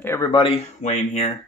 Hey everybody, Wayne here.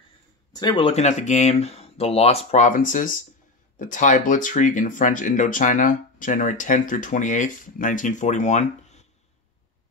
Today we're looking at the game The Lost Provinces, the Thai Blitzkrieg in French Indochina, January 10th through 28th, 1941.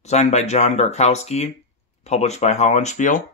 Designed by John Gorkowski, published by Hollandspiele.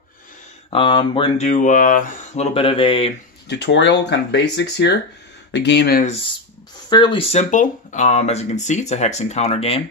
We're going to do a little bit of a tutorial, kind of basics here. The game is fairly simple. As you can see, it's a hex and counter game.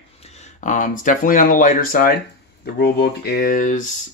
It's definitely on the lighter side. The rulebook is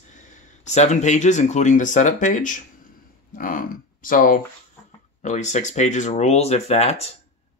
7 pages, including the setup page. So, really 6 pages of rules, if that.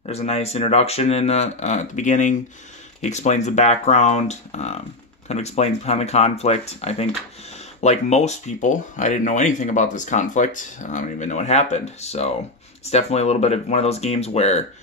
There's a nice introduction in at the beginning. He explains the background, kind of explains the conflict. I think, like most people, I didn't know anything about this conflict. I don't even know what happened. So, it's definitely a little bit of one of those games where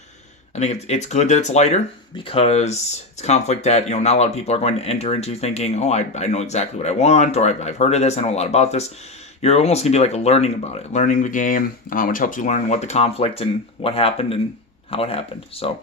I think it's good that it's lighter, because it's conflict that, not a lot of people are going to enter into thinking, oh, I know exactly what I want, or I've heard of this, I know a lot about this. You're almost going to be like learning about it, learning the game, which helps you learn what the conflict and what happened and how it happened. So,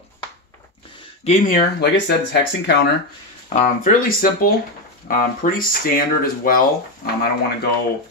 game here, like I said, it's hex and counter. Fairly simple, pretty standard as well. I don't want to go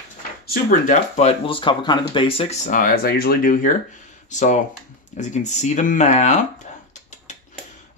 super in-depth, but we'll just cover kind of the basics, as I usually do here. So, as you can see the map,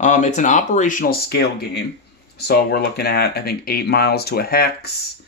it's an operational scale game. So we're looking at, I think, 8 miles to a hex.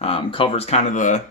Covers kind of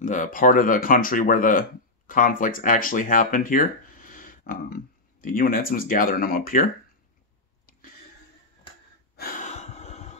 the part of the country where the conflicts actually happened here. The units, I'm just gathering them up here.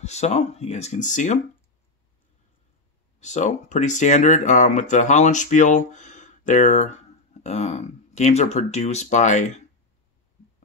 So, you guys can see them. So, pretty standard. With the Hollandspiele, their games are produced by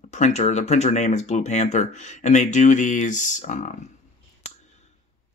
a printer. The printer name is Blue Panther, and they do these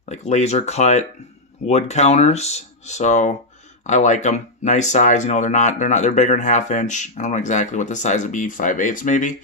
like laser cut wood counters. So I like them. Nice size. They're bigger than 1/2 inch. I don't know exactly what the size would be. 5/8 maybe.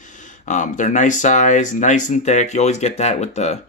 They're nice size, nice and thick. You always get that with the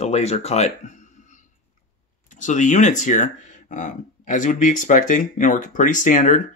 laser cut. So the units here, as you would be expecting, are pretty standard.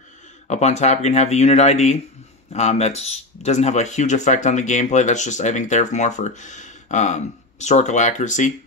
Up on top, you're going to have the unit ID. That doesn't have a huge effect on the gameplay. That's just, I think, there more for historical accuracy.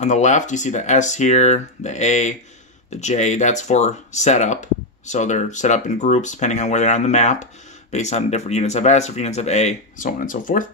On the left, you see the S here, the A, the J. That's for setup. So they're set up in groups depending on where they're on the map, based on different units of S, different units of A, so on and so forth.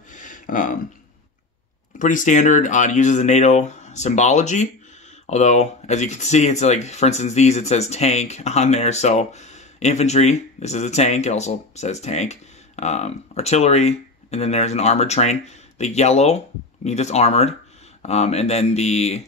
Pretty standard. It uses the NATO symbology. Although, as you can see, it's like, for instance, it says tank on there, so infantry, this is a tank, it also says tank. Artillery, and then there's an armored train. The yellow means it's armored, and then the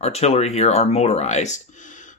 artillery here are motorized.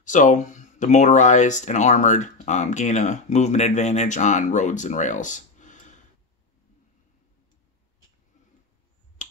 So, the motorized and armored gain a movement advantage on roads and rails.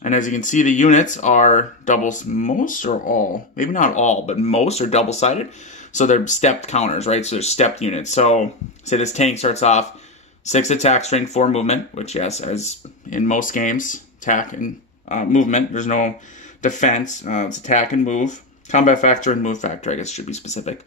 And as you can see, the units are doubles, most or all, maybe not all, but most are double-sided. So they're stepped counters, right? So they're stepped units. So say this tank starts off 6 attack strength, 4 movement, which, yes, as in most games, attack and movement. There's no defense. It's attack and move. Combat factor and move factor, I guess, should be specific.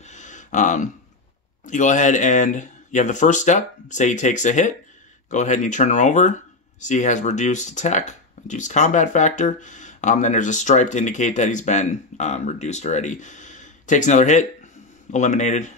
You go ahead and you have the first step. Say he takes a hit. Go ahead and you turn him over. See he has reduced attack, reduced combat factor. Then there's a stripe to indicate that he's been reduced already. Takes another hit. Eliminated.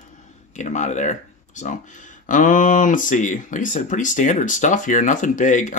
Get him out of there. So, let's see. Like I said, pretty standard stuff here. Nothing big.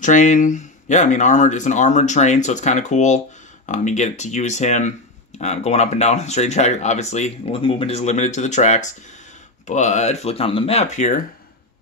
Train. Yeah, I mean, armored. It's an armored train, so it's kind of cool. You get to use him going up and down the train track. Obviously, movement is limited to the tracks. But if you look on the map here,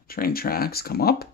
train tracks come up.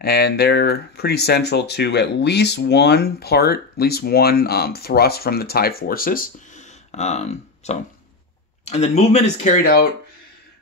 And they're pretty central to at least one part, at least one thrust from the Thai forces. And then movement is carried out,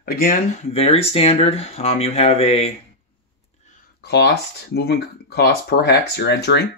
again, very standard. You have a movement cost per hex you're entering.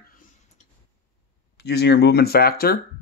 Using your movement factor.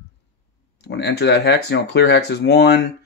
You want to enter that hex. Clear hex is 1.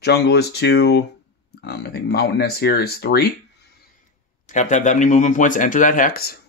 Jungle is 2. I think mountainous here is 3. Have to have that many movement points to enter that hex.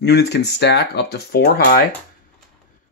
Units can stack up to 4 high.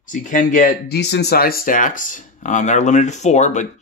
So you can get decent sized stacks that are limited to 4, but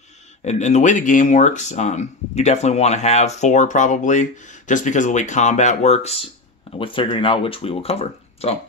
in the way the game works, you definitely want to have 4 probably, just because of the way combat works with figuring out which we will cover. So,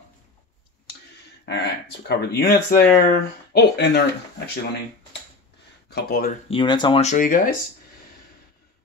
alright, so cover the units there. Oh, and they're, actually let me a couple other units I want to show you guys.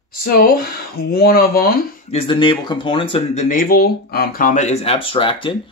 So, one of them is the naval component. So the naval combat is abstracted.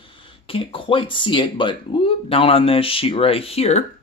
Can't quite see it, but whoop, down on this sheet right here,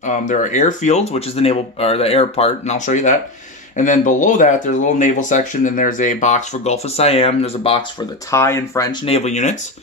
there are airfields, which is the naval or the air part, and I'll show you that. And then below that, there's a little naval section, and there's a box for Gulf of Siam. There's a box for the Thai and French naval units,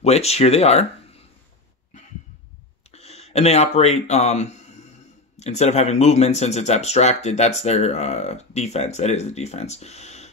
which here they are, and they operate. Instead of having movement, since it's abstracted, that's their defense. That is the defense.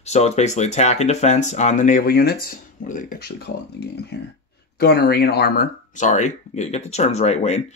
So it's basically attack and defense on the naval units. What do they actually call it in the game here? Gunnery and armor. Sorry, you get the terms right, Wayne.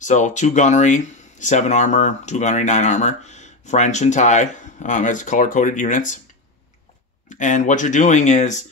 So 2 gunnery, 7 armor, 2 gunnery, 9 armor. French and Thai as color-coded units. And what you're doing is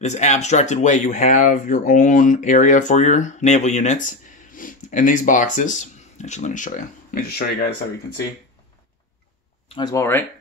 this abstracted way. You have your own area for your naval units in these boxes. Actually, let me show you. Let me just show you guys how you can see. As well, right?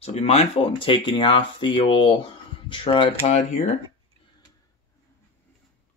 So be mindful. I'm taking you off the old tripod here,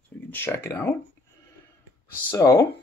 so you can check it out. So,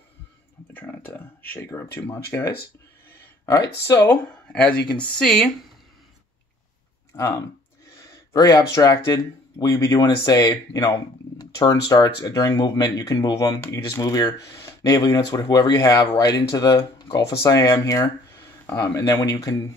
I'm trying not to shake her up too much, guys. All right, so as you can see, very abstracted. What you'd be doing is say, you know, turn starts during movement. You can move them. You can just move your naval units with whoever you have right into the Gulf of Siam here. And then when you can,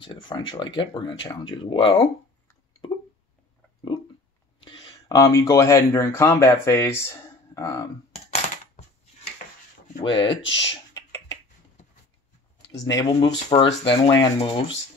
say the French are like, yep, we're going to challenge you as well. Boop. Boop. You go ahead and during combat phase, which is naval moves first, then land moves.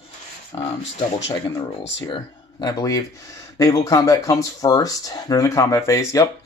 Just double checking the rules here. And I believe naval combat comes first during the combat phase. Yep.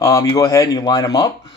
You go ahead and you line them up.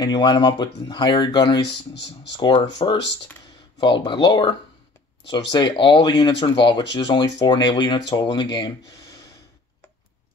And you line them up with higher gunnery score first, followed by lower. So if, say, all the units are involved, which there's only 4 naval units total in the game,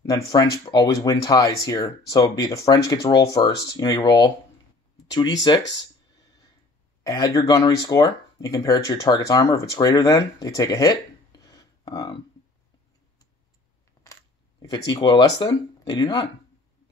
then French always win ties here. So it'd be the French get to roll first. You know, you roll 2d6, add your gunnery score, you compare it to your target's armor. If it's greater than, they take a hit. If it's equal or less than, they do not.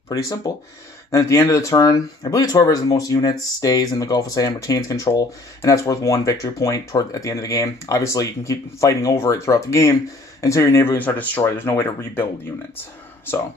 Pretty simple. Then at the end of the turn, I believe it's whoever has the most units stays in the Gulf of Siam, retains control, and that's worth 1 victory point at the end of the game. Obviously, you can keep fighting over it throughout the game until your naval units are destroyed. There's no way to rebuild units. So,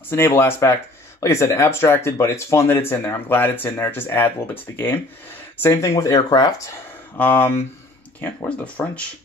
it's the naval aspect. Like I said, abstracted, but it's fun that it's in there. I'm glad it's in there. Just add a little bit to the game. Same thing with aircraft. Where's the French?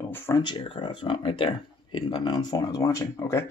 Oh, French aircraft. Oh, right there. Hidden by my own phone. I was watching. Okay.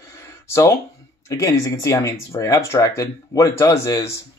So, again, as you can see, I mean, it's very abstracted. What it does is,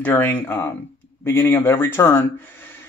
during beginning of every turn,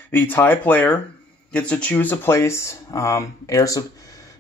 the Thai player gets to choose to place their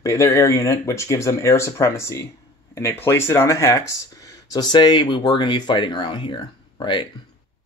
air unit, which gives them air supremacy. And they place it on a hex. So say we were going to be fighting around here, right?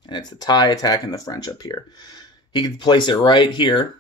And it's the Thai attacking the French up here. He could place it right here,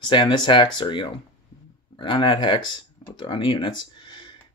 say on this hex, or, you know, right on that hex, on the units.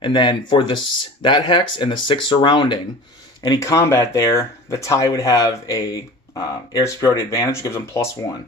And then for that hex and the 6 surrounding, any combat there, the Thai would have a air superiority advantage, which gives them +1.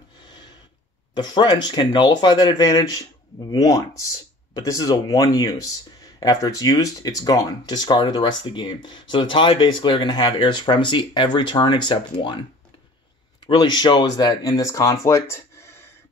The French can nullify that advantage once, but this is a 1 use. After it's used, it's gone, discarded the rest of the game. So the Thai basically are going to have air supremacy every turn except 1. Really shows that in this conflict,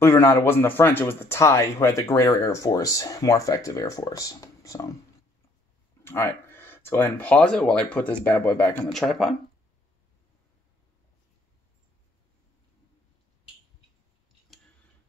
believe it or not, it wasn't the French, it was the Thai who had the greater air force, more effective air force. So, all right, let's go ahead and pause it while I put this bad boy back on the tripod.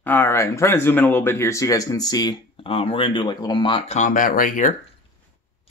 All right, I'm trying to zoom in a little bit here so you guys can see. We're going to do like a little mock combat right here.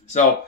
So,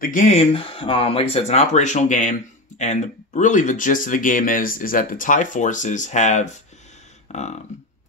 the game, like I said, it's an operational game, and really the gist of the game is that the Thai forces have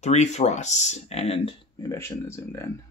3 thrusts, and maybe I shouldn't have zoomed in.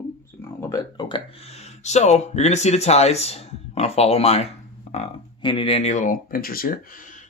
Ooh, zoom out a little bit. Okay. So, you're going to see the Thais. I want to follow my handy-dandy little pinchers here.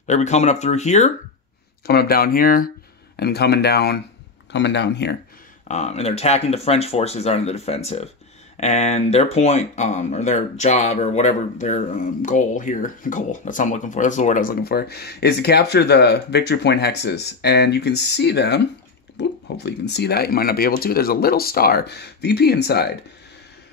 They're going to be coming up through here, coming up down here, and coming down here. And they're attacking the French forces on the defensive. And their point, or their job, or whatever their goal here, that's what I'm looking for, that's the word I was looking for, is to capture the victory point hexes. And you can see them. Whoop, hopefully you can see that. You might not be able to. There's a little star, VP inside.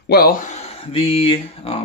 Well, the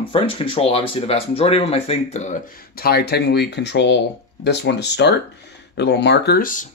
French control, obviously, the vast majority of them. I think the Thai technically control this one to start. Their little markers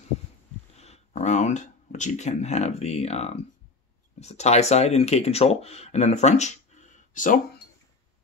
around, which you can have the Thai side indicate control, and then the French. So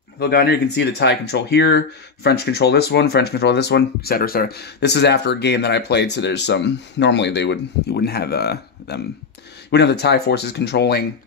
if you look down here, you can see the Thai control here, French control this one, French control this one, etc., etc. This is after a game that I played, so there's some, normally you wouldn't have them, you wouldn't have the Thai forces controlling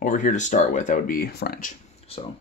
over here to start with. That would be French. So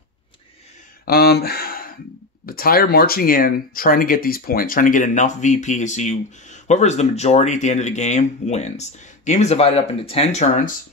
the Thai are marching in, trying to get these points, trying to get enough VP so whoever is the majority at the end of the game wins. Game is divided up into 10 turns.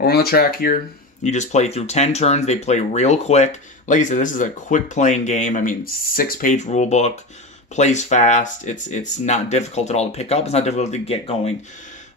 Over on the track here, you just play through 10 turns. They play real quick. Like I said, this is a quick playing game. I mean, 6-page rule book, plays fast. It's not difficult at all to pick up. It's not difficult to get going.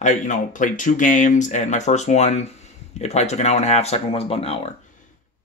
I played 2 games, and my first one, it probably took an hour and a half. Second one was about an hour.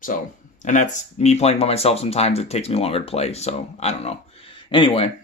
So, and that's me playing by myself. Sometimes it takes me longer to play, so I don't know. Anyway,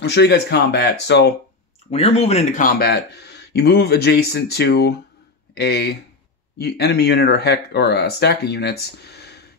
I'll show you guys combat. So when you're moving into combat, you move adjacent to a enemy unit or stack of units,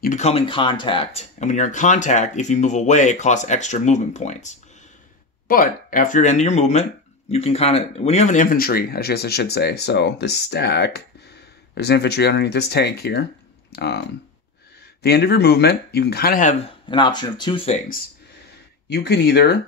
you become in contact. And when you're in contact, if you move away, it costs extra movement points. But after you end your movement, you can when you have an infantry, I guess I should say, so this stack, there's infantry underneath this tank here. At the end of your movement, you can kind of have an option of 2 things. You can either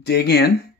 dig in,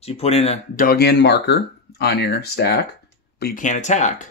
so you put in a dug in marker on your stack, but you can't attack.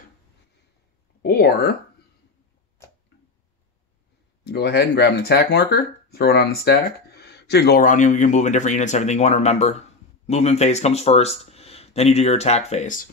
Or you go ahead and grab an attack marker, throw it on the stack. So you can go around, you can move in different units, everything. You want to remember, movement phase comes first, then you do your attack phase.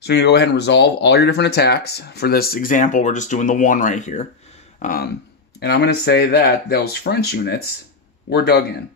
So you go ahead and resolve all your different attacks. For this example, we're just doing the 1 right here. And I'm going to say that those French units were dug in,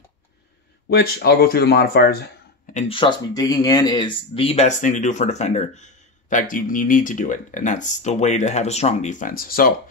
which I'll go through the modifiers. And trust me, digging in is the best thing to do for a defender. In fact, you need to do it, and that's the way to have a strong defense. So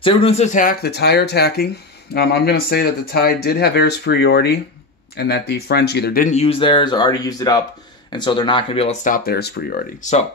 say we're doing this attack. The Thai are attacking. I'm going to say that the Thai did have air superiority, and that the French either didn't use theirs or already used it up, and so they're not going to be able to stop their superiority. So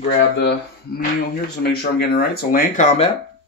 grab the manual here just to make sure I'm getting it right. So land combat.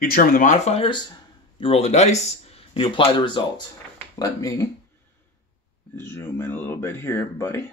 You determine the modifiers, you roll the dice, and you apply the result. Let me zoom in a little bit here, everybody.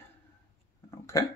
Okay.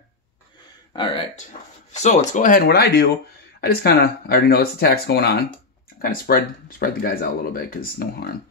All right. So let's go ahead, and what I do, I just kind of, I already know this attack's going on. I kind of spread the guys out a little bit because no harm.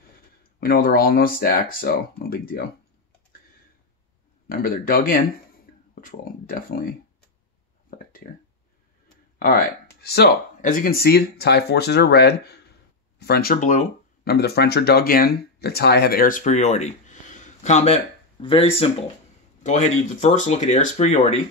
We know they're all in those stacks, so no big deal. Remember, they're dug in, which will definitely affect here. All right. So as you can see, Thai forces are red, French are blue. Remember, the French are dug in. The Thai have air superiority. Combat, very simple. Go ahead, you first look at air superiority,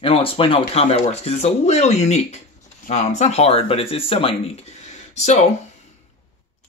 and I'll explain how the combat works, because it's a little unique. It's not hard, but it's semi-unique. So,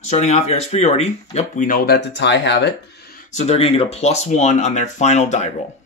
starting off air superiority, yep, we know that the Thai have it, so they're going to get a +1 on their final die roll.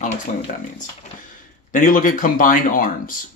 I'll explain what that means. Then you look at combined arms,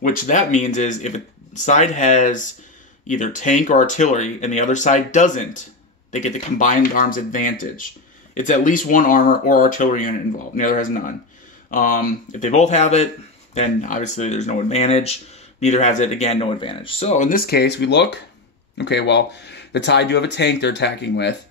which that means is if a side has either tank or artillery, and the other side doesn't, they get the combined arms advantage. It's at least 1 armor or artillery unit involved, and the other has none. If they both have it, then obviously there's no advantage. Neither has it, again, no advantage. So in this case, we look, okay, well, the Thai do have a tank they're attacking with,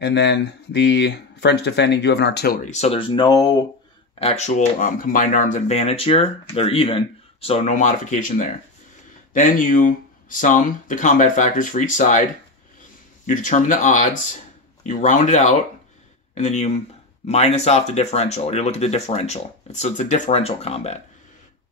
and then the French defending do have an artillery. So there's no actual combined arms advantage here. They're even, so no modification there. Then you sum the combat factors for each side. You determine the odds. You round it out, and then you minus off the differential. You look at the differential. So it's a differential combat.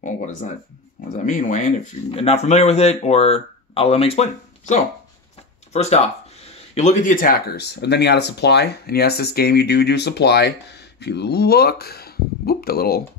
Well, what does that mean, Wayne? If you're not familiar with it, or let me explain it. So, first off, you look at the attackers, and then you got a supply. And yes, this game you do supply. If you look, whoop, the little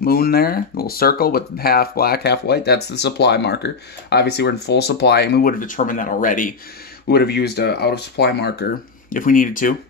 moon there, little circle with half black, half white, that's the supply marker. Obviously, we're in full supply, and we would have determined that already. We would have used an out-of-supply marker if we needed to.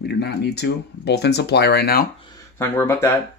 We do not need to. Both in supply right now. Not going to worry about that.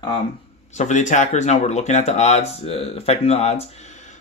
So for the attackers, now we're looking at the odds, affecting the odds.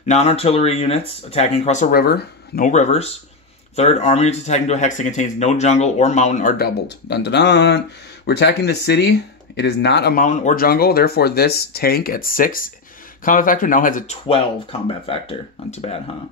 Non-artillery units attacking across a river. No rivers. Third, army units attacking to a hex that contains no jungle or mountain are doubled. Dun dun dun. We're attacking the city. It is not a mountain or jungle. Therefore, this tank at 6 combat factor now has a 12 combat factor. Not too bad, huh?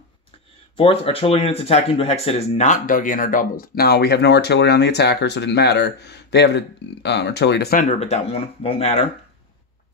Fourth, artillery units attacking to a hex that is not dug in or doubled. Now, we have no artillery on the attacker, so it didn't matter. They have an artillery defender, but that one won't matter.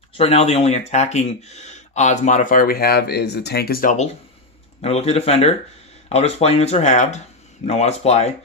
So right now, the only attacking odds modifier we have is the tank is doubled. Now we look at the defender. Out of supply units are halved. No out of supply.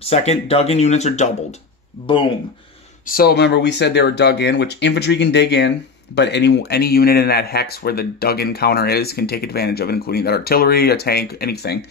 Second, dug in units are doubled. Boom. So remember, we said they were dug in, which infantry can dig in, but any unit in that hex where the dug in counter is can take advantage of it, including that artillery, a tank, anything,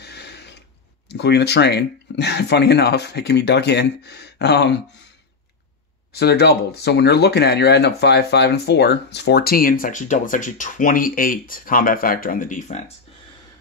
including the train. Funny enough, it can be dug in. So they're doubled. So when you're looking at it, you're adding up 5, 5, and 4. It's 14. It's actually doubled. It's actually 28 combat factor on the defense.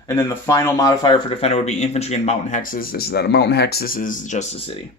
And then the final modifier for defender would be infantry and mountain hexes. This is not a mountain hex. This is just a city.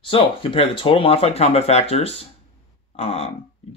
So compare the total modified combat factors.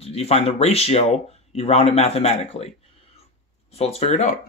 You find the ratio. You round it mathematically. So let's figure it out.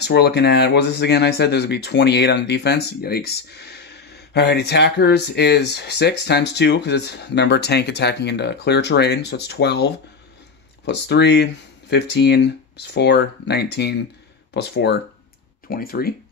So we're looking at, what was this again? I said there's going to be 28 on the defense. Yikes. All right, attackers is 6 times 2, because it's, remember, tank attacking into clear terrain, so it's 12, plus 3, 15, plus 4, 19, plus 4, 23.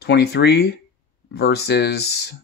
23 versus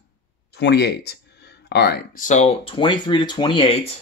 28. All right, so 23 to 28.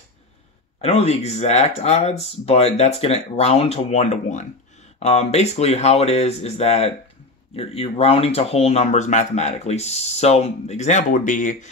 I don't know the exact odds, but that's going to round to 1 to 1. Basically, how it is that you're rounding to whole numbers mathematically. So the example would be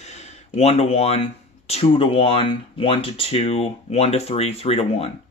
1 to 1, 2 to 1, 1 to 2, 1 to 3, 3 to 1.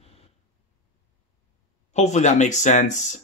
Hopefully that makes sense.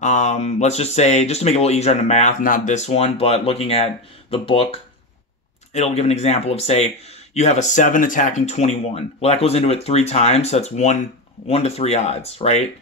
Let's just say, just to make it a little easier on the math, not this one, but looking at the book, it'll give an example of, say, you have a 7 attacking 21. Well, that goes into it 3 times, so that's 1 to 3 odds, right?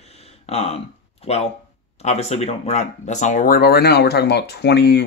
Well, obviously that's not what we're worried about right now. We're talking about 23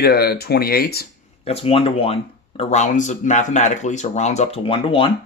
to 28. That's 1 to 1. It rounds mathematically, so it rounds up to 1 to 1.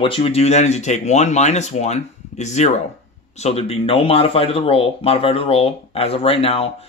What you would do then is you take 1 minus 1 is 0. So there'd be no modifier to the roll as of right now,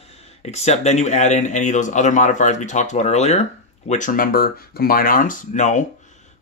except then you add in any of those other modifiers we talked about earlier, which, remember, combined arms, no.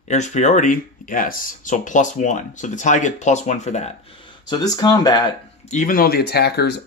Air superiority, yes. So plus 1. So the tie gets plus 1 for that. So this combat, even though the attackers,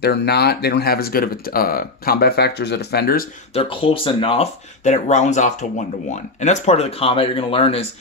they don't have as good of a combat factor as the defenders, they're close enough that it rounds off to 1 to 1. And that's part of the combat you're going to learn is,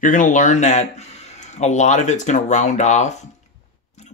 you're going to learn that a lot of it's going to round off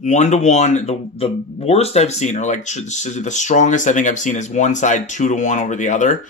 1 to 1. The worst I've seen, or like the strongest I think I've seen, is one side 2 to 1 over the other.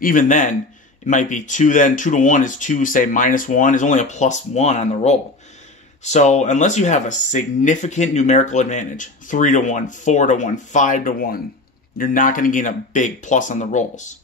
Even then, it might be 2 then. 2 to 1 is 2, say minus 1 is only a plus 1 on the roll. So unless you have a significant numerical advantage, 3 to 1, 4 to 1, 5 to 1, you're not going to gain a big plus on the rolls.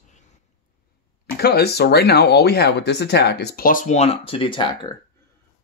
Because, so right now, all we have with this attack is plus 1 to the attacker.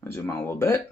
I'll zoom out a little bit.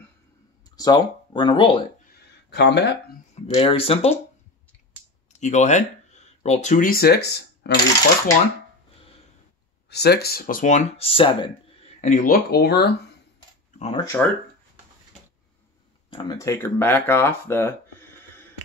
So, we're going to roll it. Combat, very simple. You go ahead, roll 2d6. Remember, you plus 1. 6 plus 1, 7. And you look over on our chart. I'm going to take her back off the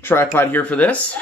tripod here for this.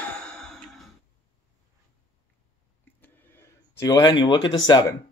So you go ahead and you look at the 7.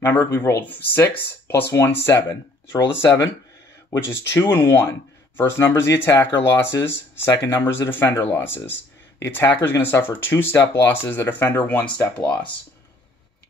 Remember, we rolled 6 plus 1, 7. So roll the 7, which is 2 and 1. First number is the attacker losses. Second number is the defender losses. The attacker is going to suffer 2 step losses. The defender 1 step loss.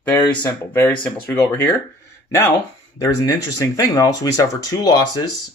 Very simple, very simple. So we go over here. Now, there's an interesting thing, though. So we suffer 2 losses.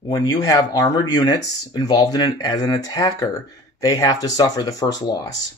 When you have armored units involved in it as an attacker, they have to suffer the first loss.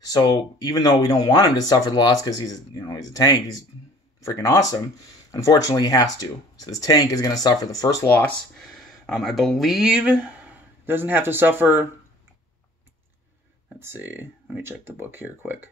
So even though we don't want him to suffer the loss because he's a tank, he's freaking awesome, unfortunately he has to. So this tank is going to suffer the first loss. I believe it doesn't have to suffer. Let's see. Let me check the book here quick.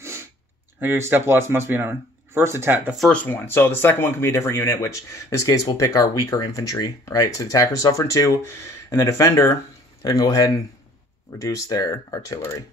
I think your step loss must be in our first attack, the first one. So the second one can be a different unit, which in this case we'll pick our weaker infantry, right? So the attacker's suffering 2, and the defender, they're going to go ahead and reduce their artillery.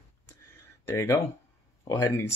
There you go. Go ahead and I'd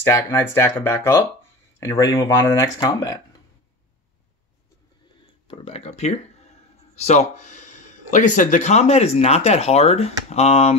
stack them back up, and you're ready to move on to the next combat. Put it back up here. So, like I said, the combat is not that hard.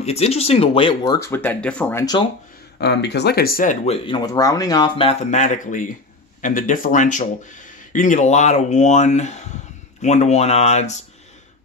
It's interesting the way it works with that differential, because like I said, with rounding off mathematically and the differential, you're going to get a lot of 1 1-to-1 odds,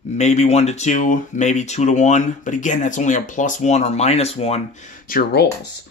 maybe 1-to-2, maybe 2-to-1. But again, that's only a +1 or -1 to your rolls.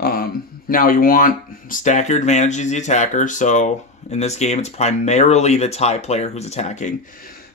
Now you want stack your advantage as the attacker. So in this game, it's primarily the tie player who's attacking.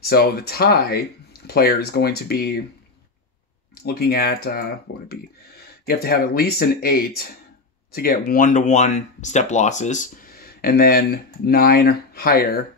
So the tie player is going to be looking at, what would it be? You have to have at least an 8 to get 1-to-1 step losses. And then 9 or higher,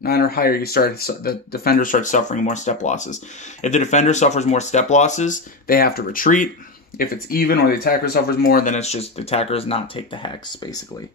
the defender starts suffering more step losses. If the defender suffers more step losses, they have to retreat. If it's even or the attacker suffers more, then it's just the attacker does not take the hex, basically.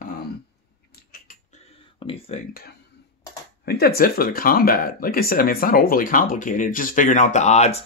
Let me think. I think that's it for the combat. Like I said, I mean, it's not overly complicated. Just figuring out the odds.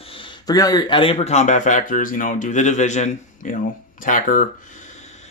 Figuring out your adding up your combat factors, do the division, attacker.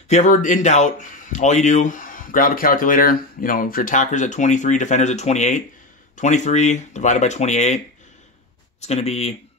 If you're ever in doubt, all you do, grab a calculator. If your attacker's at 23, defender's at 28. 23 divided by 28, it's going to be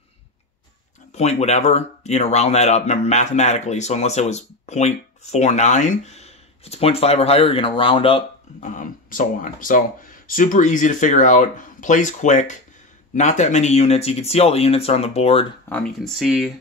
point whatever. You're going to round that up, remember, mathematically. So unless it was 0.49, if it's 0.5 or higher, you're going to round up, so on. So super easy to figure out. Plays quick. Not that many units. You can see all the units are on the board. You can see,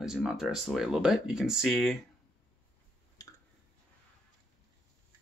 I'll zoom out the rest of the way a little bit. You can see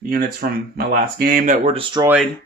units from my last game that were destroyed.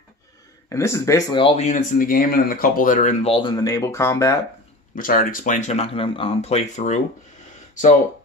And this is basically all the units in the game and then the couple that are involved in the naval combat, which I already explained to you. I'm not going to play through. So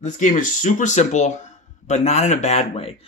this game is super simple, but not in a bad way.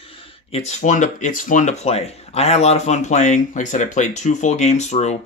It's fun to play. I had a lot of fun playing. Like I said, I played 2 full games through,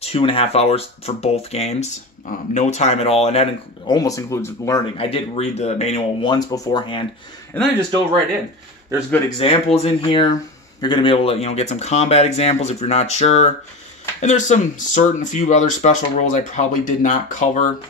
2.5 hours for both games. No time at all, and that almost includes learning. I did read the manual once beforehand, and then I just dove right in. There's good examples in here. You're going to be able to, get some combat examples if you're not sure. And there's a few other special rules I probably did not cover.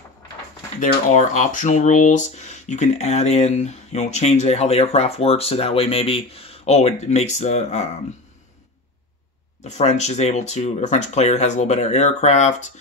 There are optional rules. You can add in, change how the aircraft works, so that way maybe, it makes the French player has a little better aircraft.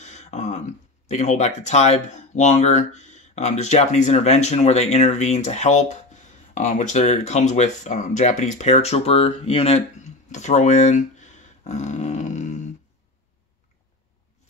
They can hold back the tide longer. There's Japanese intervention where they intervene to help, which there comes with Japanese paratrooper unit to throw in.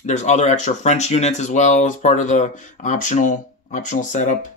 There's other extra French units as well as part of the optional setup.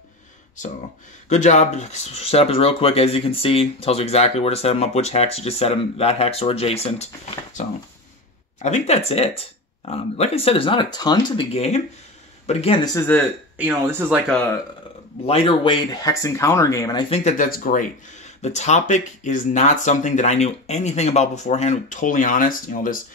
So good job. Setup is real quick, as you can see. Tells you exactly where to set them up, which hex. You just set them that hex or adjacent. So I think that's it. Like I said, there's not a ton to the game, but again, this is like a lighter weight hex and counter game, and I think that that's great. The topic is not something that I knew anything about beforehand. To be totally honest, this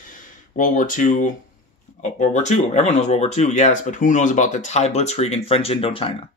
World War II. Everyone knows World War II, yes, but who knows about the Thai Blitzkrieg in French Indochina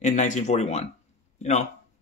in 1941?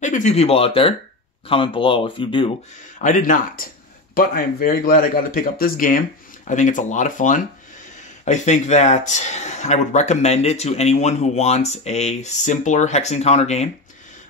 Maybe a few people out there. Comment below if you do. I did not, but I am very glad I got to pick up this game. I think it's a lot of fun. I think that I would recommend it to anyone who wants a simpler hex and counter game.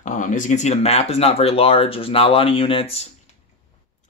As you can see, the map is not very large. There's not a lot of units.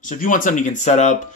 So if you want something you can set up,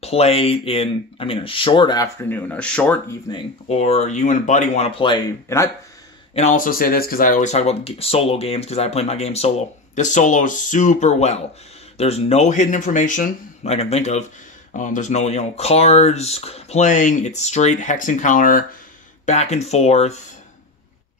play in, a short afternoon, a short evening, or you and a buddy want to play. And I'll also say this because I always talk about solo games because I play my game solo. This solos super well. There's no hidden information I can think of. There's no, cards playing. It's straight hex and counter, back and forth.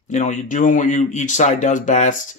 You're doing what each side does best.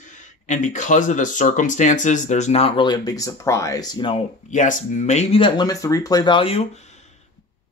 And because of the circumstances, there's not really a big surprise. Yes, maybe that limits the replay value,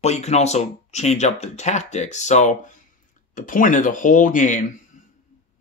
but you can also change up the tactics. So the point of the whole game,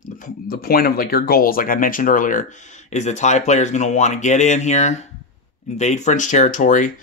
the point of your goals, like I mentioned earlier, is the Thai player is going to want to get in here, invade French territory,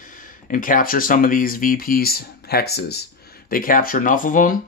and capture some of these VP's hexes. They capture enough of them,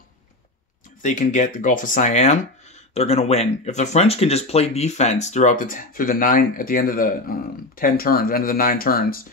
if they can get the Gulf of Siam, they're going to win. If the French can just play defense through the 9 at the end of the 10 turns, end of the 9 turns,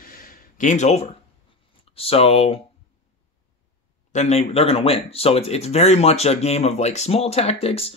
game's over. So then they're going to win. So it's very much a game of small tactics,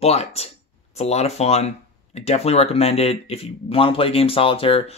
but it's a lot of fun. I definitely recommend it if you want to play a game solitaire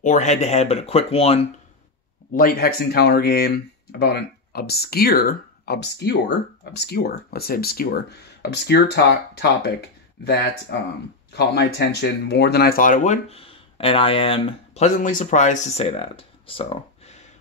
or head to head, but a quick one. Light hex and counter game about an obscure topic that caught my attention more than I thought it would, and I am pleasantly surprised to say that. So,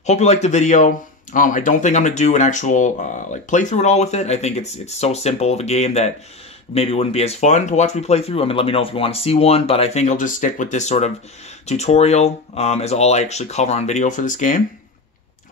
hope you liked the video. I don't think I'm going to do an actual like playthrough at all with it. I think it's so simple of a game that maybe it wouldn't be as fun to watch me play through. I mean, let me know if you want to see one, but I think I'll just stick with this sort of tutorial as all I actually cover on video for this game.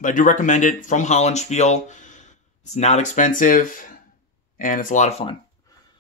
But I do recommend it, from Hollandspiele. It's not expensive, and it's a lot of fun.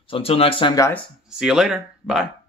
So until next time, guys, see you later. Bye.